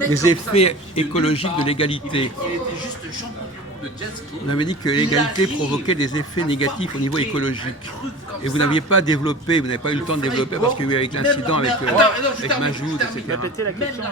les effets écologiques de l'égalité. Il était juste champion de jet ski. On avait dit que l'égalité provoquait des effets négatifs au niveau écologique. Et vous n'aviez pas développé, vous n'avez pas eu le temps de développer parce qu'il y a eu avec l'incident avec Majoud, etc. Répétez la question.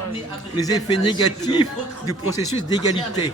Les effets négatifs du processus d'égalité.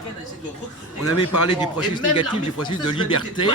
On avait parlé du processus négatif, du processus de liberté,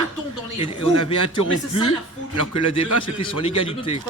et on avait interrompu, alors que le débat c'était sur l'égalité.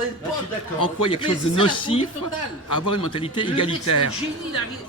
En quoi il y a quelque chose de nocif à avoir une mentalité égalitaire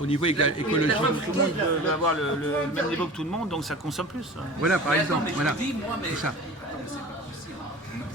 au niveau écologique. Tout le monde veut avoir le même niveau que tout le monde, donc ça consomme plus. Voilà, par exemple, voilà, c'est ça.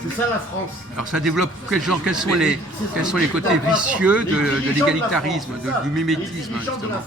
C'est ça la France. Alors ça développe quels sont les côtés vicieux de l'égalitarisme, du mimétisme, justement.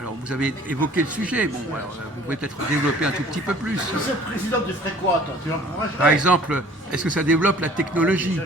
Alors vous avez évoqué le sujet, bon, alors, vous pouvez peut-être développer un tout petit peu plus. Monsieur le Président, tu ferais quoi, toi? Tu l'encouragerais? Par exemple, est-ce que ça développe la technologie,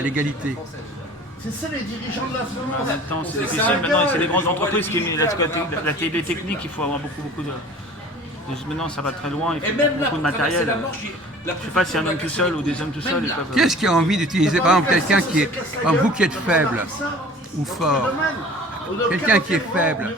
l'égalité? C'est ça les dirigeants de la France. En même temps, c'est difficile. Maintenant, c'est les grandes entreprises qui la télé technique, il faut avoir beaucoup de. Maintenant, ça va très loin, il faut beaucoup de matériel. Je ne sais pas si un homme tout seul ou des hommes tout seuls. Qui est-ce qui a envie d'utiliser, par exemple, quelqu'un qui est, vous qui êtes faible ou fort, quelqu'un qui est faible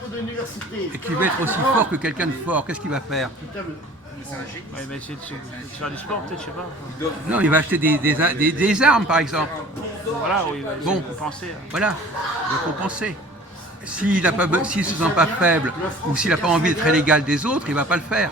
et qui veut être aussi fort que quelqu'un de fort, qu'est-ce qu'il va faire? Il va essayer de faire du sport, peut-être, je sais pas. Non, il va acheter des armes, par exemple. Voilà, il va Bon, compenser. voilà, il va compenser. S'il ne se sent pas faible ou s'il n'a pas envie d'être l'égal des autres, il ne va pas le faire.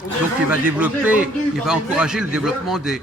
Donc il va développer, il va encourager le développement des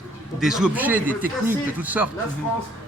objets, des techniques de toutes sortes.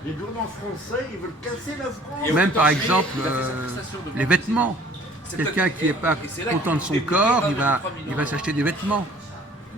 Les gouvernants français, ils veulent casser la France. Même par exemple les vêtements. Quelqu'un qui n'est pas content de son corps, il va s'acheter des vêtements.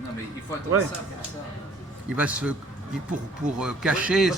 Non, mais il faut attendre ça. Il va pour cacher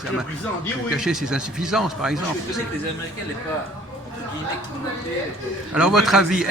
ses insuffisances, par exemple. Je sais que les Américains n'aient pas, entre guillemets, kidnappé. Alors, votre avis,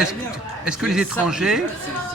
est-ce que les étrangers,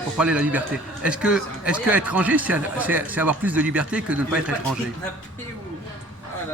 pour parler de la liberté, est-ce que être étranger, c'est avoir plus de liberté que de ne pas être étranger?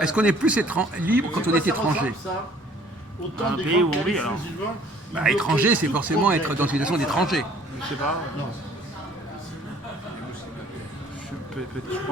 Est-ce qu'on est plus libre quand on est étranger? Un pays où on vit, alors. Bah, étranger, c'est forcément être dans une situation d'étranger. Je sais pas.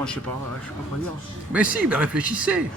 Je sais pas quoi dire. Mais si, mais réfléchissez.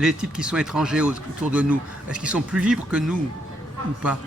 Les types qui sont étrangers autour de nous, est-ce qu'ils sont plus libres que nous ou pas?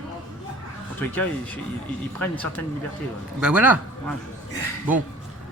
En tous les cas, ils prennent une certaine liberté. Ouais. Ben voilà. Ouais. Bon.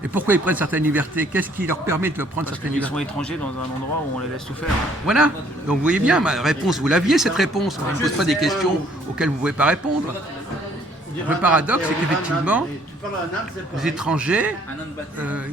Et pourquoi ils prennent certaines libertés? Qu'est-ce qui leur permet de prendre certaines libertés? Ils sont étrangers dans un endroit où on les laisse tout faire. Voilà. Donc vous voyez bien, ma réponse, vous l'aviez cette réponse. On ne pose pas des questions auxquelles vous ne pouvez pas répondre. Le paradoxe, c'est qu'effectivement, les étrangers,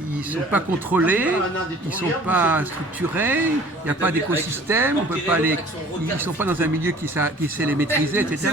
ils ne sont pas contrôlés, ils ne sont pas structurés, il n'y a pas d'écosystème, ils ne sont pas dans un milieu qui sait les maîtriser, etc.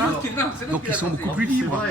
Donc ils sont beaucoup plus libres.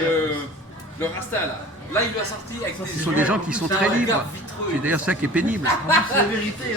Le Rasta, là, il doit sortir avec Ce sont des gens qui sont très libres. C'est d'ailleurs ça qui est pénible. C'est la vérité.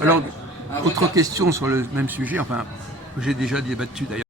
Alors, autre question sur le même sujet, enfin, que j'ai déjà débattu d'ailleurs.